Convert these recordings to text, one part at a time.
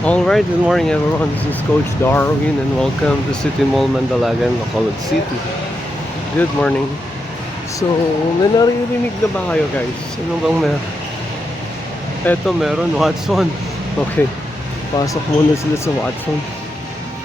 Alright, good morning everyone. This is Coach Darwin and welcome to City Mall Mandalagan, Bacolod City. Good morning. So, may naririnig na ba kayo guys? Ano bang meron? Eto meron, Watson. Okay, pasok muna sila sa Watson.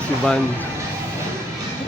Si Van.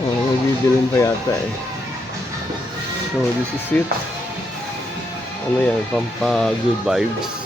Oh, magbibilin pa yata eh. So, this is it. Ano yan? Pampa good vibes.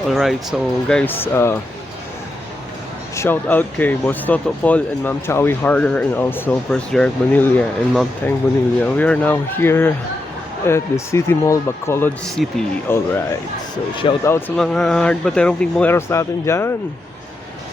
Alright, so guys, shout out kay Boss Toto Paul and Ma'am Chowie Harder and also First Derek Bonilla and Ma'am Tang Bonilla. We are now here at the City Mall, Bacolod City. Alright, so shout out sa mga hardbaterong pingpongeros natin dyan.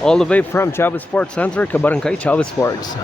All the way from Chavez Sports Center, Kabarangay Chavez Sports.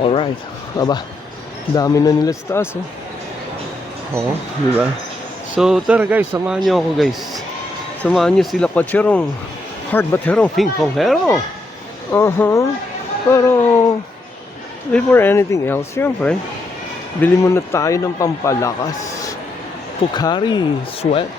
Alright, aba, dami na nila sa taas oh. Oo, diba? So tara guys, samahan nyo ako guys. Samahan nyo sila Kwatcherong hardbaterong pingponghero. Pero before anything else, syempre bili muna tayo ng pampalakas. Pocari Sweat.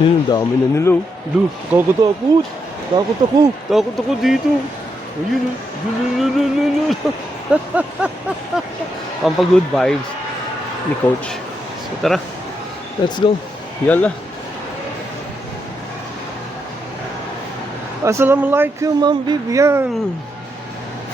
Yun, ang dami na nila. Takot ako dito. Ayun. Pampa good vibes ni Coach. So tara, let's go. Yalla. Assalamualaikum, Ma'am Vivian.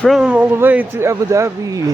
From all the way to Abu Dhabi,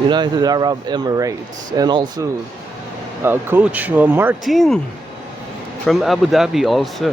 United Arab Emirates. And also Coach Martin from Abu Dhabi also.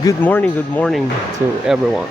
Good morning to everyone.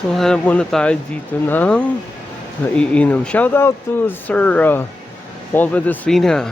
So hanap muna tayo dito ng naiinom. Shout out to Sir Paul Vendesina,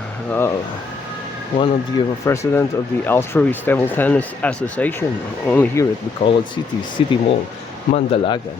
one of the president of the Altruist Table Tennis Association, only here at Bacolod City, City Mall, Mandalagan.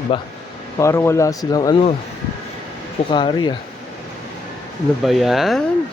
Aba, para wala silang Pocari ah. Ano ba yan?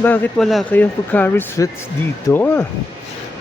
Bakit wala kayong Pocari sweats dito ah?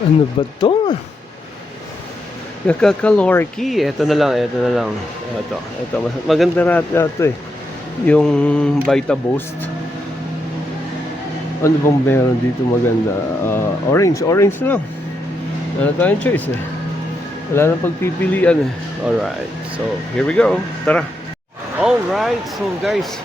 Ano ba to? Nakakalorky. Ito na lang. Ito. Maganda na ito eh. Yung Vita Boost. Ano bang meron dito maganda? Orange na lang. Wala tayong choice eh. Wala nang pagpipilian eh. Alright, so here we go. Tara. Alright, so guys,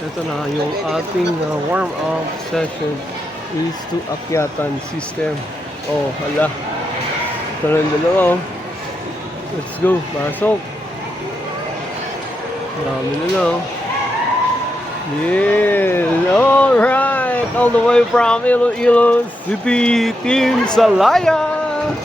ito na yung ating warm-up session is to akyatan system. Oh, hala. Ito na yung dalawa oh. Let's go, pasok. Marami na lang. Yeah, alright, all the way from Iloilo City, Team Salaya.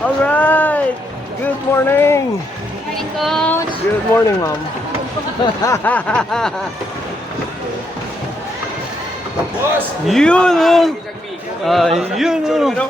Alright, good morning. Morning, Coach. Good morning, Ma'am. Yun.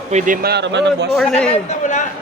Pwede maraman ng Good boss. morning.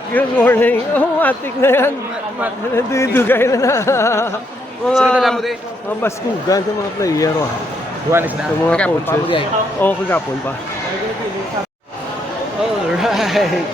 Good morning. Oh, matik na yan. Nadudugay na. Mga baskugan sa mga player. Juanes na. Sa mga Kagapon pa mo coaches. diyan. Oo, kagapon pa. Alright.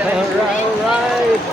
Alright.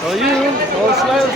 So yun. Oh, smile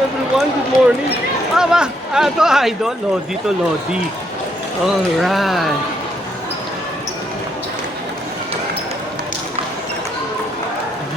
everyone. Good morning. Aba, ito idol. Lodi. Alright.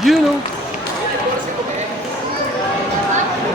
You know.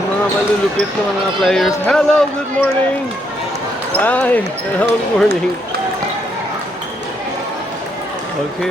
Mga malulupit na mga players. Hello, good morning. Hi, hello, good morning. Okay.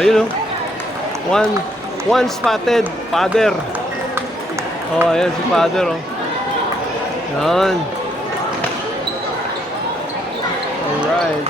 Ayun o. One spotted, Father. Oh, ayan si Father oh. Yan. Alright.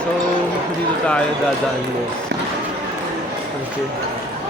So, dito tayo dadaan guys. Okay.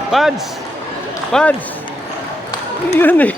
Pads! Yun eh.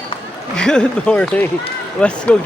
Good morning. Baskog.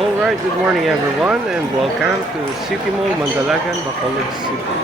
Alright, good morning everyone and welcome to City Mall, Mandalagan, Bacolod City.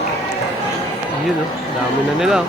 Yun o, dami na nila.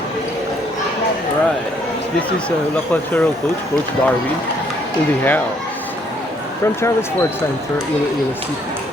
Alright, this is La Cultural Coach Darwin in the house. From Chavez Sports Center, Iloilo City.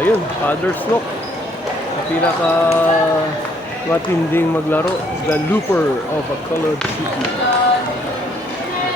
Ayun, Father Snook. Sa pinaka matinding maglaro, the Looper of Bacolod City.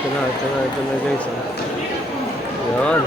Ito na guys. Yan.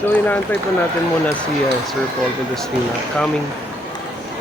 So inaantay pa natin muna si Sir Paul Pedestina coming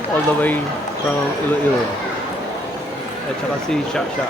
all the way from Iloilo. At saka si Shasha.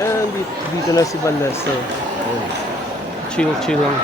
And dito na si Vanessa. Chill lang.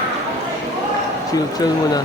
Chill muna.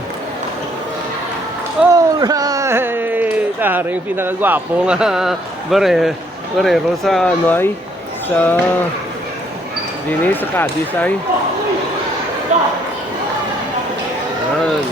Alright! Yung pinakagwapo nga barero sa ano ay sa Dini sa Cadiz ay. Yan.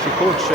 Si Coach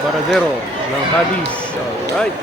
Baradero ng Cadiz. Alright.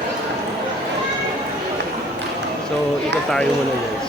So, ikot tayo muna guys.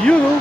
You.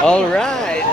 All right.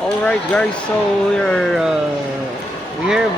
All right, guys. So we have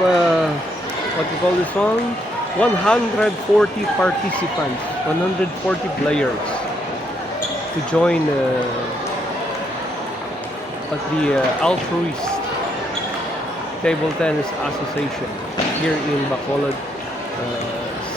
what you call this one? 140 participants, 140 players to join at the Altruist Table Tennis Association here in Bacolod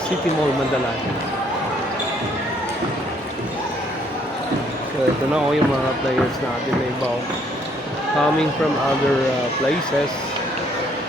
City Mall, Mandaluyong. Ito na yung mga players natin na iba coming from other places,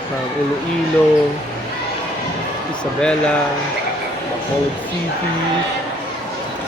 from Iloilo, Isabela, Bacolod City,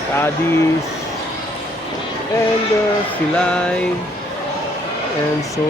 Cadiz, and Silay. And so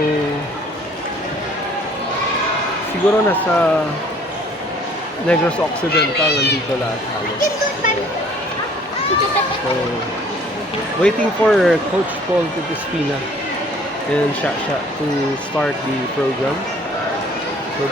siguro nasa Negros Occidental nandito lahat halos. So waiting for Coach Paul Pedestina and Shasha to start the program for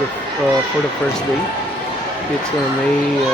the first day. It's May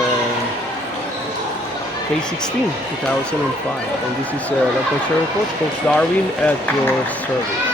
16, 2005, and this is local Coach Darwin at your service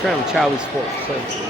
from Chawi Sports Center,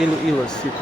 Iloilo City.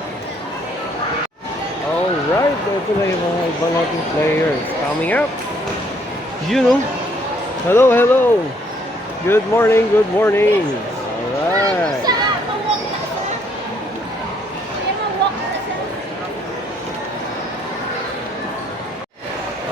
All right, ito na yung mga ibang nating players coming up. You know, hello. Good morning. All right.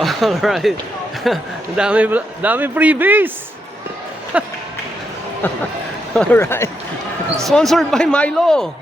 All right. dami freebies. All right. Sponsored by Milo.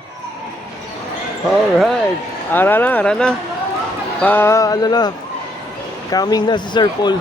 All right. Ara na. Coming na si Sir Paul.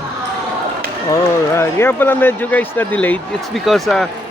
Alright. Kaya pala medyo guys na delayed. It's because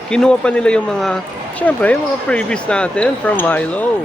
kinuha pa nila yung mga, syempre, yung mga previous natin from Milo.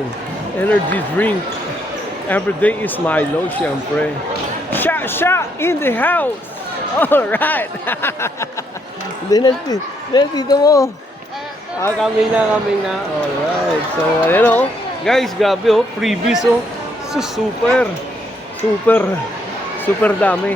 Energy drink. Every day is Milo, syempre. Sha in the house. Alright. Dito mo. Coming na. Alright. So, ayan o. Guys, grabe o. Previous o. Super dami.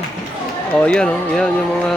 Yan yung mga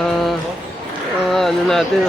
ano natin,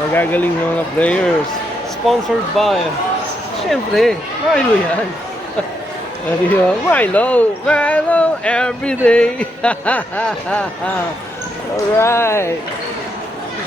magagaling na mga players. Sponsored by, syempre, Milo yan. Milo everyday. Alright.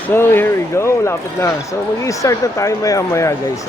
So here we go, lapit na. So mag-i-start na tayo maya guys.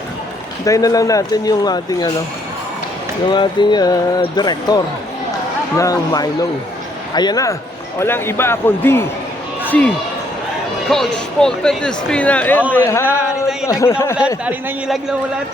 Hintayin na lang natin yung ating director ng Milo. Ayan na. Walang iba kundi si Coach Paul Pedestina in the house. Dari nang ilag na ulat.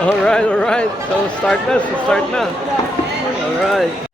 Alright. So start na. Alright.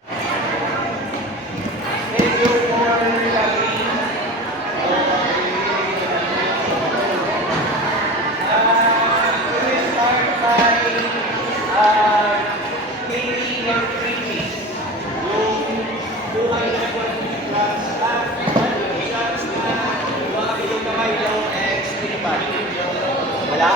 So,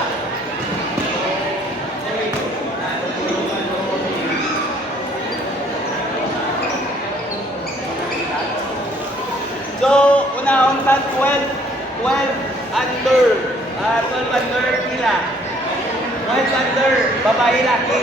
una 12 under. 12 under pila. 12 under, babae laki.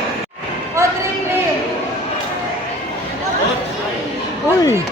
Uy!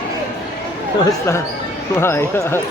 Basta. Maya.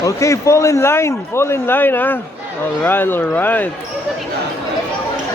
Okay, fall in line. Fall in line, ha? Alright, alright.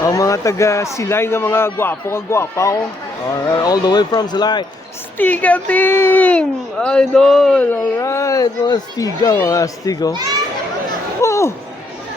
Ang mga taga Silay nga mga gwapo ko. Alright, all the way from Silay. Stiga team! Idol! Alright, mga Stigo. Oh!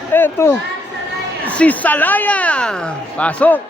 Eto! Si Salaya! Pasok!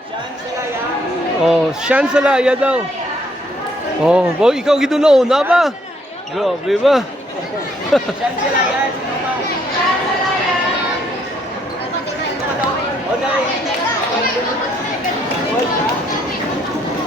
Oh, Shan Salaya daw. Oh, ikaw gidunauna ba? Grabe ba?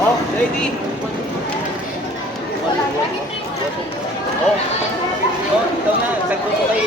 Oh, ready? Oh, ito na. Sagpo ko kay...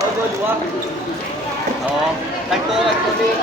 Oh, dua. Oh, sagpo din.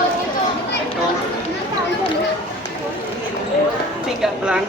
Sagpo. Tiga lang.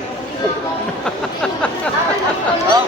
Oh.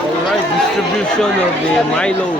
Alright, distribution of the Milo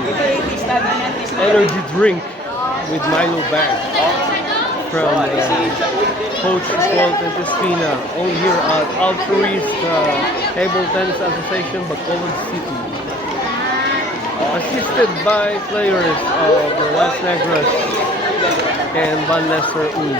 energy drink with Milo bag from Coach Escuel Tespina, all here at Altruist Table Tennis Association, Bacolod City. Assisted by players of the Las Negras and Van Lester Uy.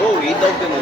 Oh, idog na mo.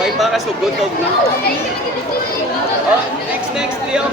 May baka sugod dog na. Oh, next, Leo.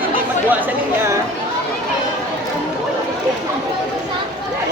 Hindi magwa sa linya.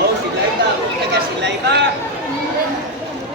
Oh, silay na. Taga silay ba?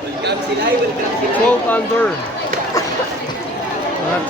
Welcome silay. 12 under.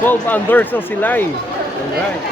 12 under sa Silay. Alright.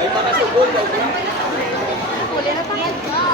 May baka sugod dog na.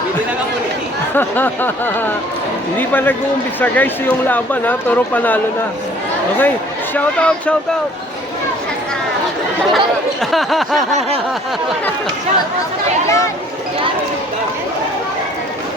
Hindi na ka muli. Hindi pa nag-uumpisa guys yung laban ha, pero panalo na. Okay, shout out!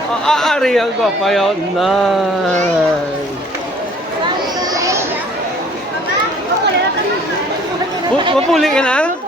Aari ang gwapa yun. Nice. Mapuli ka na?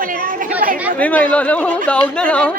May Milo na mo. Daog na, no?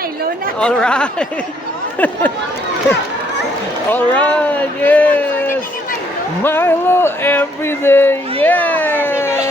Alright. Alright, yes. Milo every day. Yeah.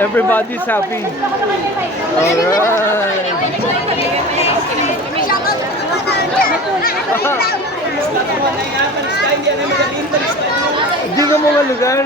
Everybody's happy. Alright. Hindi ka mo nga lugar?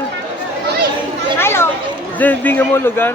Hello. Hindi ka mo lugar?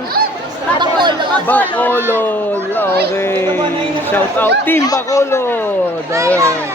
Bacolod. Bacolod. Okay. Shout out Team Bacolod. Ayun.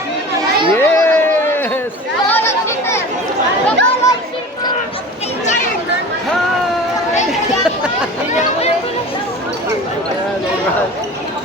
Yes. Hi.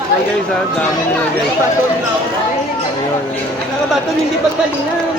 Ayan, guys ha, dami nila guys. Ayun. Mga baton hindi pagbalingan.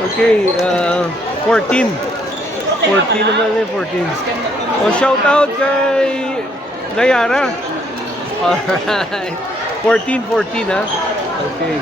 Okay, 14. 14 naman eh, 14. Oh, shout out kay Nayara. Alright. 14 ha. Okay,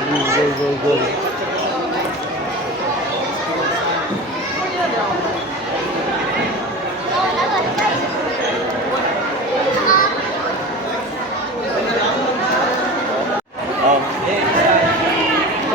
go.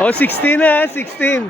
Oh, 16 na, 16. 16.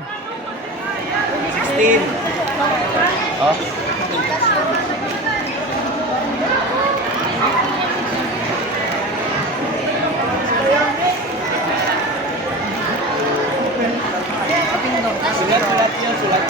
Oh. Sulat yun, sulat.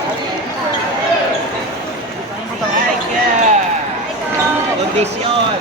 Kondisyon.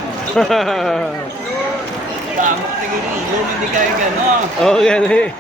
Damok tigil-ilo, hindi kaya gano'n. Oh, yan eh.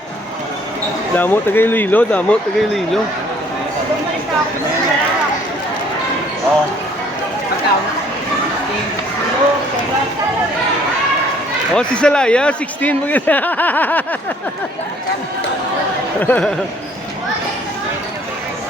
Damo Tagaylilo, damo Tagaylilo. Oh. Oh, si Salaya, 16 mo yun.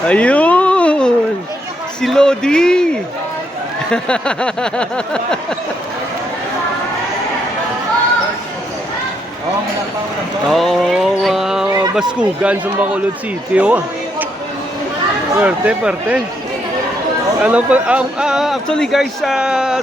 Ayun! Si Lodi! Oh, Baskugan sa Bacolod City, oh. Perte, perte. Ano pa, actually guys,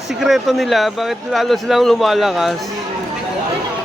sikreto nila, bakit lalo silang lumalakas?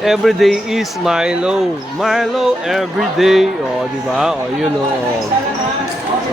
Everyday is Milo. Milo everyday. Oh, di ba? Oh, yun oh.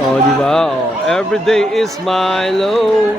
Oh, di ba? Oh, everyday is Milo.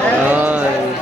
Ay.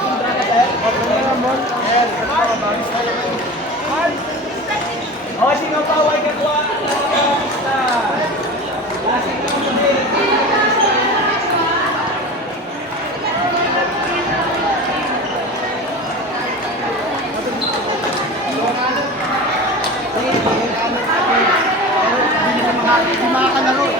Oh, sino pa wag ka kuha?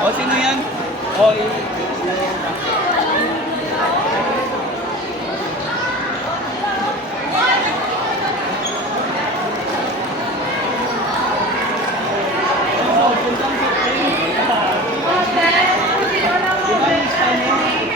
O, sino yan? O,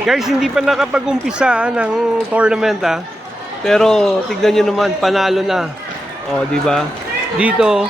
Guys, hindi pa nakapag-umpisa ng tournament Pero tignan nyo naman, panalo na. O, di ba? Dito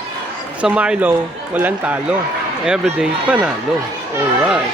sa Milo, walang talo. Everyday panalo. Alright.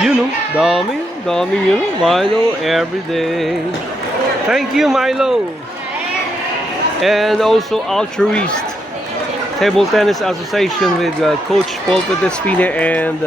You know, dami yun. Milo everyday. Thank you, Milo. And also Altruist Table Tennis Association with Coach Paul Pedespina and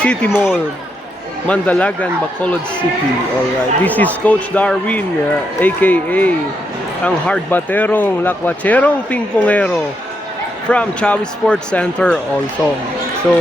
City Mall, Mandalagan, Bacolod City. Alright. This is Coach Darwin, aka ang hardbaterong, lakwacherong pingpongero from Chawi Sports Center also. So,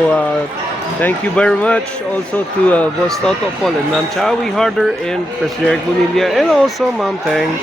thank you very much also to Boss Toto Paul and Ma'am Chawi Harder and President Bonilla and also Ma'am Teng.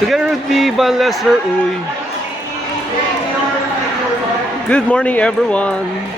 Together with me, Van Lester Uy. Good morning, everyone.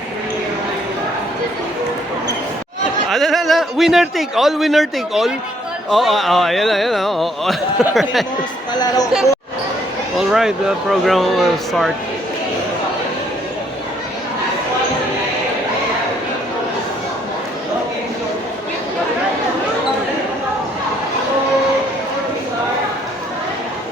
Ano na, winner take all, winner take all. Ayan na. Alright, the program will start.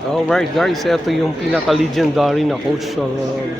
Alright guys, ito yung pinaka-legendary na coach sa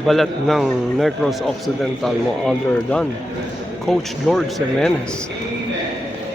balat ng Negros Occidental, mo other than Coach George Jimenez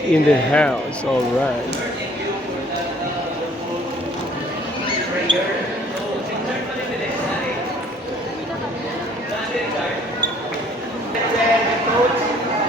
in the house. Alright.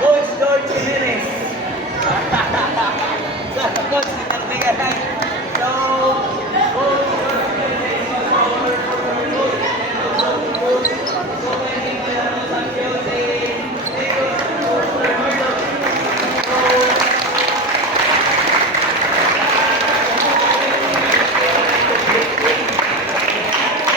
Coach George Jimenez. Coach,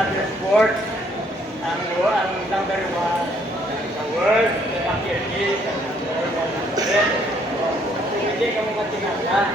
other sports, ang number one sa world, ang Kirgis, ang number one ng world. Kung hindi ka mo matinala,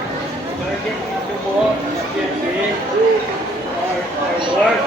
kung hindi ka matubo sa Kirgis, or world,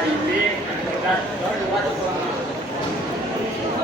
hindi,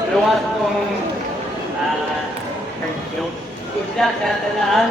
luwas kong nagkunda sa talaan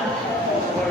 for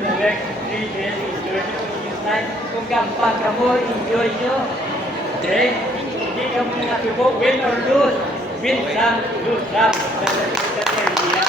the next 3 days, enjoy nyo yung time. Kung gampang ka mo, enjoy nyo. Okay? Hindi ka mo natubo, win or lose. Win some, lose some. That's the idea.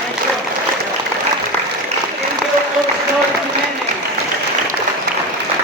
Thank you. Thank you, Coach George Jimenez.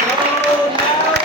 So now,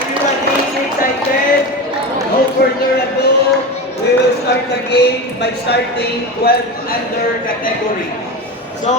everybody is excited. No further ado, we will start the game by starting 12 under category. So,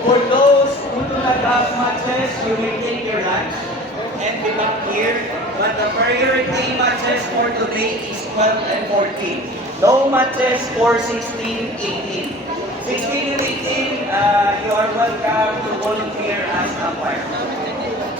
for those who do not have matches, you will take your lunch and be back here. But the priority matches for today is 12 and 14. No matches for 16, 18. 16 and 18, you are welcome to volunteer as umpire.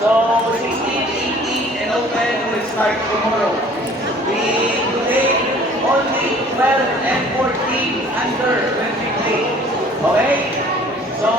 So, 16, 18, and open will start tomorrow. Today, only 12 and 14 under when we play. Okay? So,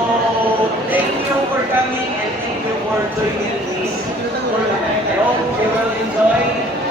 thank you for coming and thank you for joining this tournament. I hope you will enjoy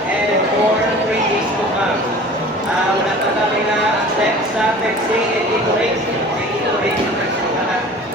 and for 3 days to come. Wala pa kami na steps sa Pepsi and Gatorade.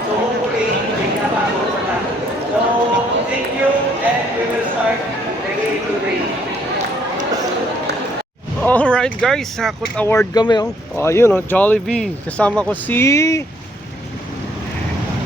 So, hopefully, may napako na. So, thank you and we will start the game today. Alright guys, Hakot Award kami oh. Oh, yun oh, Jollibee. Kasama ko si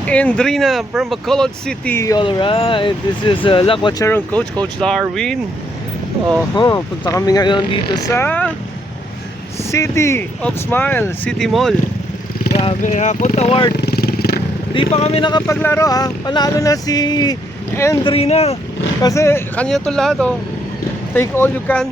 Endrina from Bacolod City. Alright, this is Lakwacharon coach, Coach Darwin. Punta kami ngayon dito sa City of Smile, City Mall. Grabe, Hakot Award. Di pa kami nakapaglaro ha. Panalo na si Endrina. Kasi kanya to lahat oh. Take all you can.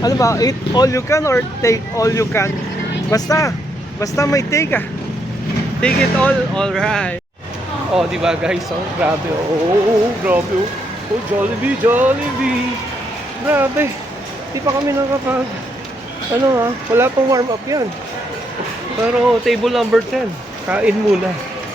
Ano ba? Eat all you can or take all you can? Basta may take ah. Take it all right. Oh, di ba guys? Oh, grabe. Oh, grabe. Oh, Jollibee. Grabe. Di pa kami nakapag wala pang warm up yan. Pero table number 10. Kain muna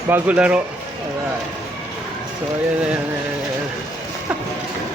bago laro. Alright. So, ayan.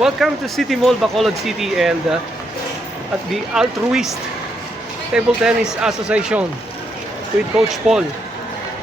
Welcome to City Mall, Bacolod City, and at the Altruist Table Tennis Association with Coach Paul,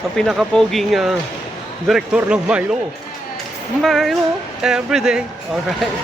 ang pinakapoging director ng Milo everyday. Alright.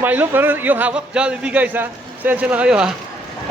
Milo, pero yung hawak Jollibee guys ha. Sensya na kayo ha.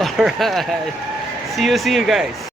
Alright. See you guys.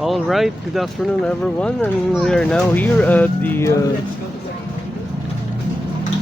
Alright, good afternoon everyone, and we are now here at the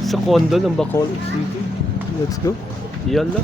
sa condo ng Bacolod City. Let's go. Yalla.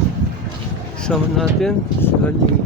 Kasama natin sila ni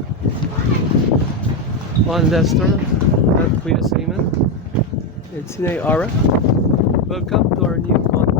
Juan Lester at Kuya Simon and Sinay Ara. Welcome to our new condo.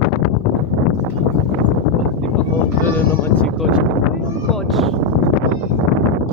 Di pa ko gano'n naman si Coach. Ayun, Coach.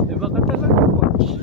Diba ka talaga, Coach?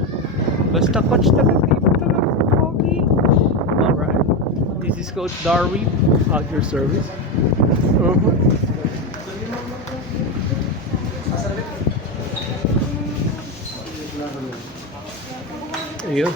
Basta Coach talaga, iba talaga, Pogi. Alright. This is Coach Darwin at your service. Ayun.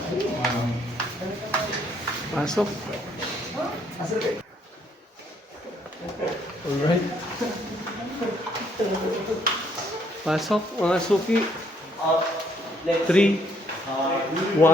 Pasok. Alright. Pasok mga suki. 3, 1,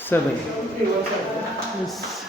7. Yes.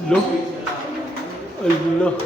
Look. Allah.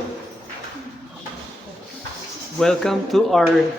Welcome to our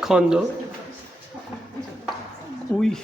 condo. Uy.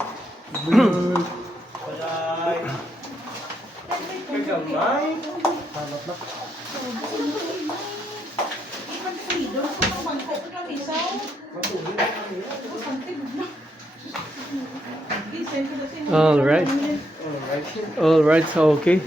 All right, so okay.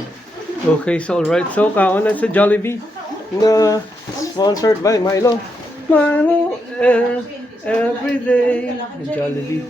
Okay, so all right. So kaon na sa Jollibee na sponsored by Milo. every day. And Jollibee.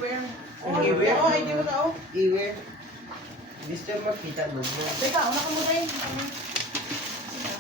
Anywhere? Oo, hindi mo na ako. Iwer. Gusto makita mo. Teka, una ka muna yun.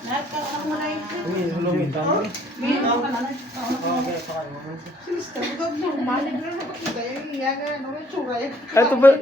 Lahat ka, una ka muna yun. Uy, hulungin ka mo. May ano ka na lang. Oo, kaya pa kayo. Sister, ito normal. Hindi na nakakita yun. Iyaga, ano yung tsura yun.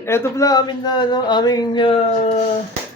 Ito pala amin na ano, aming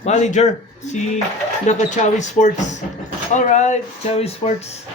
manager, si Nakachawi Sports. Alright, Chawi Sports.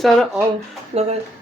Sana all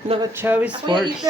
Nakachawi Sports.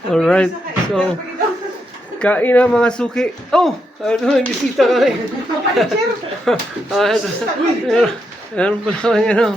Alright, so kain na mga suki. Oh, ano yung bisita kami. Meron pala kami ano.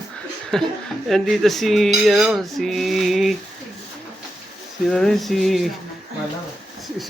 Andito si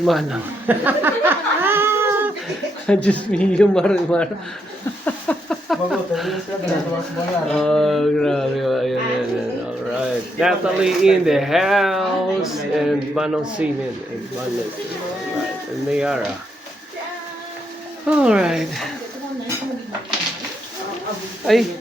Manang. Just me, yung Marimar. Oh, grabe. Ayan. Alright. Natalie in the house. And Manong Simen. And Manong. Alright. And Mayara. Alright. Ay,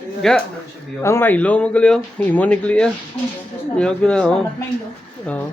ang Milo mo gali oh. Imo ni gali ah. Yo ko na oh. Oh.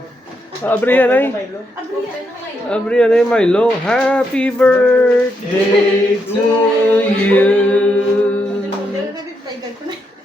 Abrihan ay. Abrihan ay Milo. Happy birthday to you.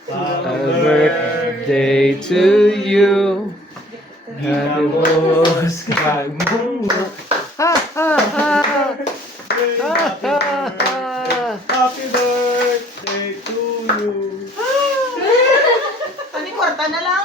Happy birthday to you. Happy birthday. Ha ha ha. Happy birthday to you. Ano yung kwarta na lang?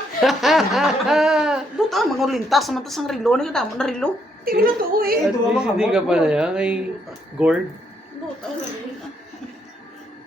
Buto, mga lintas. Samantas ang rilo. Ano yung damo na rilo? Hindi na to eh. Hindi ka pa na yan kay Gord. Buto,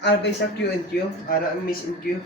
Arbay sa Q&Q. Ara ang Miss and Q.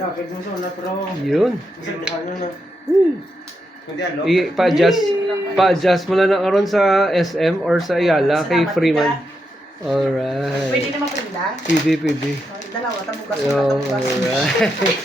Yakit mo sa una pero. Yun. Gusto mo kanya na. Hindi ano? Pa-adjust mo lang na karon sa SM or sa Ayala kay Freeman. Pwede Alright. naman pinila. Pwede. Dalawa, tabugas. Alright.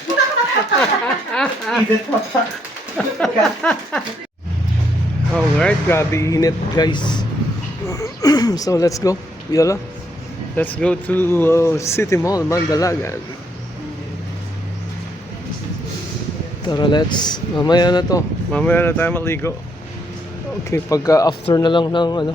Alright, grabe init guys. So let's go. Yala. Let's go to City Mall, Mandalagan. Tara, let's. Mamaya na to. Mamaya na tayo maligo. Okay, pagka after na lang ng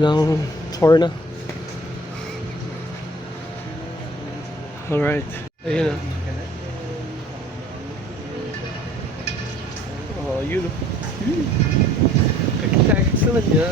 ng tour na. Alright. Ayun na. Oh, yun. Kakita-kakit sila niya.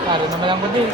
karo na malambot din.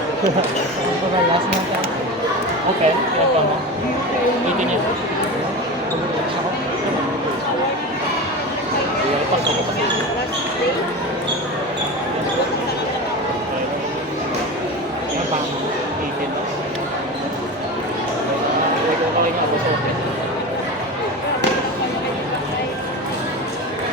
Pagalas mo ka. Okay, kaya pa mo. Hindi niya. Pasok ko kasi. Yan pa mo. Itin. Ito ko lang ako sa open.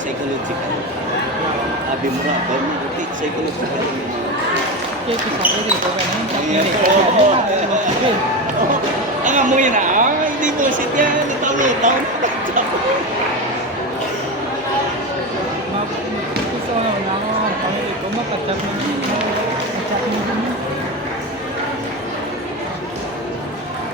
Psychological. Abi mo ra, ba mo psychological. Kaya kita ko dito ka na. Ang amoy na, hindi mo sitya, nataw-taw. Gusto ko na ako pamili ko makachat mo. Chat mo din.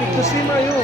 Ito si Mayo.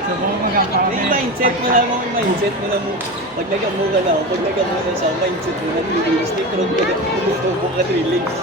So, kung magkakaroon May mindset mo na mo, mindset mo na mo. Pag nag-amo ka na, pag nag-amo ka sa mindset mo na release, di pero tumutubo ka release.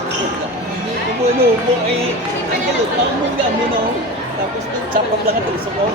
Tumutubo eh, ang galot, parang mo gamo no. Tapos tsapag lang ka sa mo.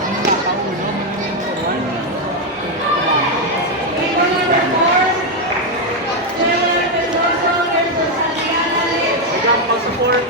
Passport.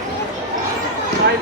5.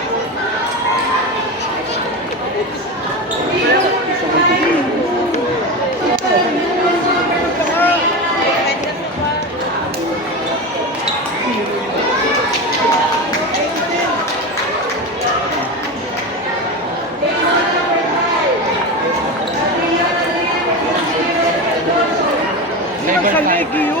Sa Legio.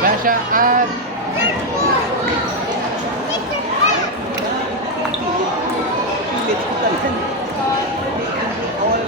Ba siya at Pilit ko talaga. All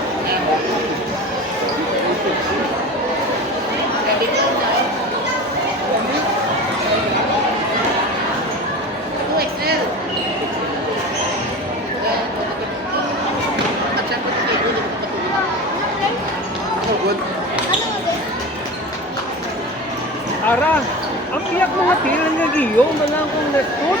Ara, ang iyak mo nga tilan nga giyo, malang kong nagtut.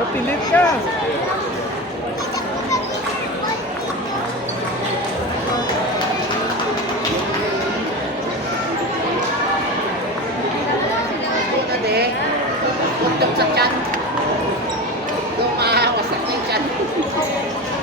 Napilit ka. Untuk sa chan. Lumawasak na yung chan.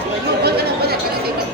Ano ba ka naman yan? Kasi sige.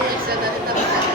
Isa na rin naman chan.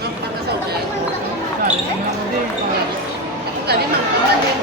Ang pakasaw dyan. sabi ng mga din. Ako kali magkaman din.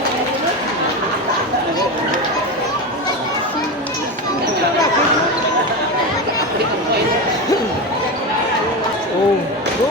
Oh, go.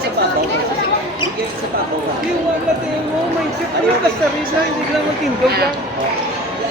sa pabaw. Sige, sa pabaw. Yung wala tayo mo, mindset mo ka sa risa, hindi lang magtindog lang.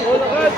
Wala ka.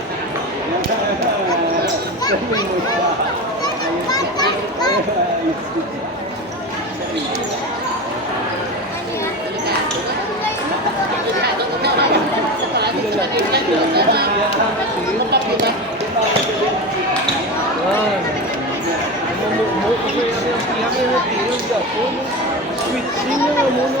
Switching na muna.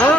Ha?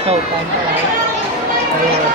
Showtime pala. Ayun.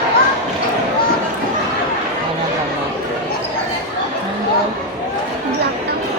Ano ba mo? Black na ko.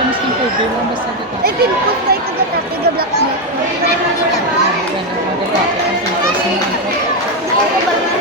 Mas ng tubig mo, mas nagkakita. Eh, pimpos tayo kagatati ka black na. Ganun, magkakita ang pimples mo. Ako ba naman?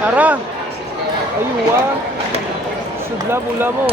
Tara! Ayuwa! Sudla mula mo.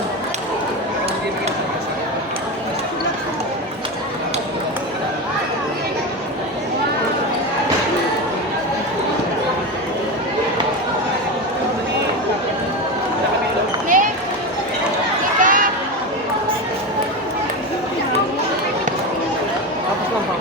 Tapos lang pa.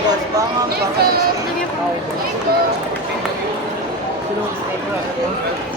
Boss,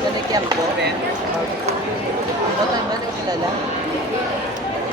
Ganyan po. Bata ba ito kilala?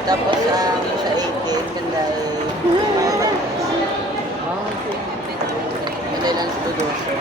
Tapos sa 18, ganda Manday lang sa Tudoso.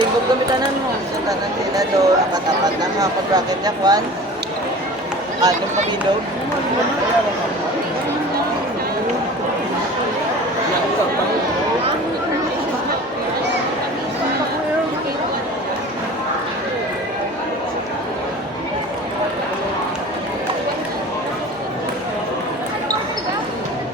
Tingkog gamitanan mo. Sa tanan sila do, nakatapat na mga pag-bracket niya, Kwan. Atong pag-ilog.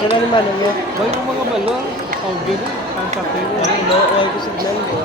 Sila naman ano niya. Boy, yung mga balo, ang gano'n, ang sakit mo. Ay, no, ay ko signal mo.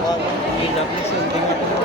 Hinap na sending ako ng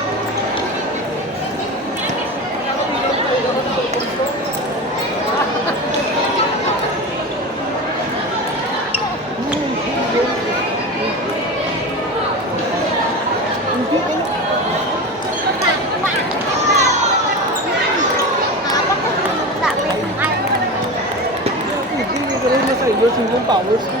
Ubus yung powers ko.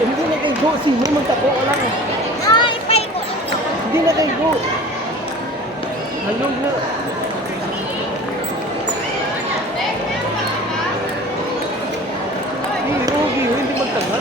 Hindi na kay go. Sino magtako ko lang. Ay, pay ko. Hindi na kay go. Halog na. Hindi magtanga.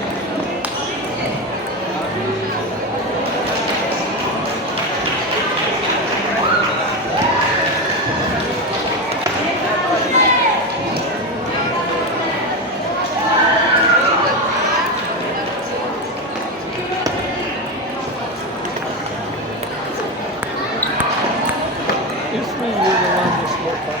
Excuse me, you're the one who smoked up.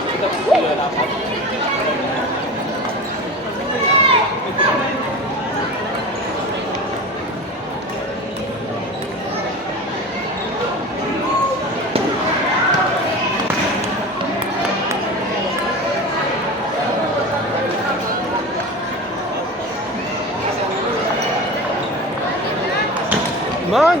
Man!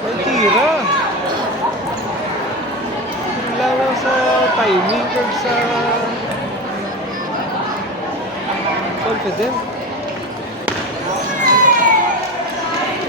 May tira. Kailangan sa timing kag sa confident.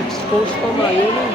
Exposed pa mayo no.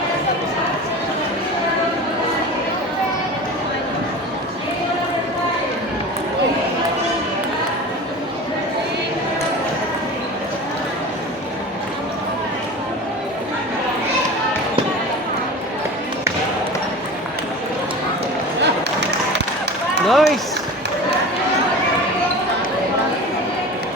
Nice!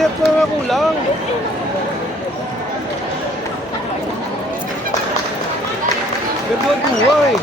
set na kulang. Dua-dua eh.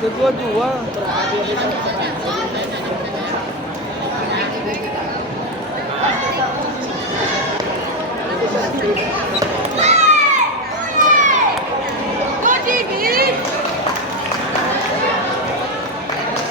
Dua-dua.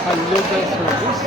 Hello guys, service.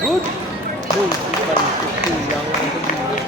Good. Boy, kulang ang sabihin.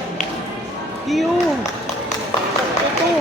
Iyo. Ito.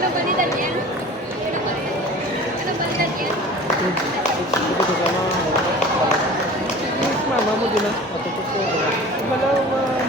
Ano ba ni Daniel? Ano ba ni Daniel? Mama mo din ah. Matutok ko. Wala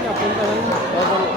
nyapon ka lang. Babalo.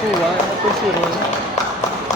Tuwa, ito si Ron.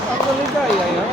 Ako ligaya yan.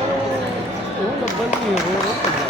Yung laban ni Ron.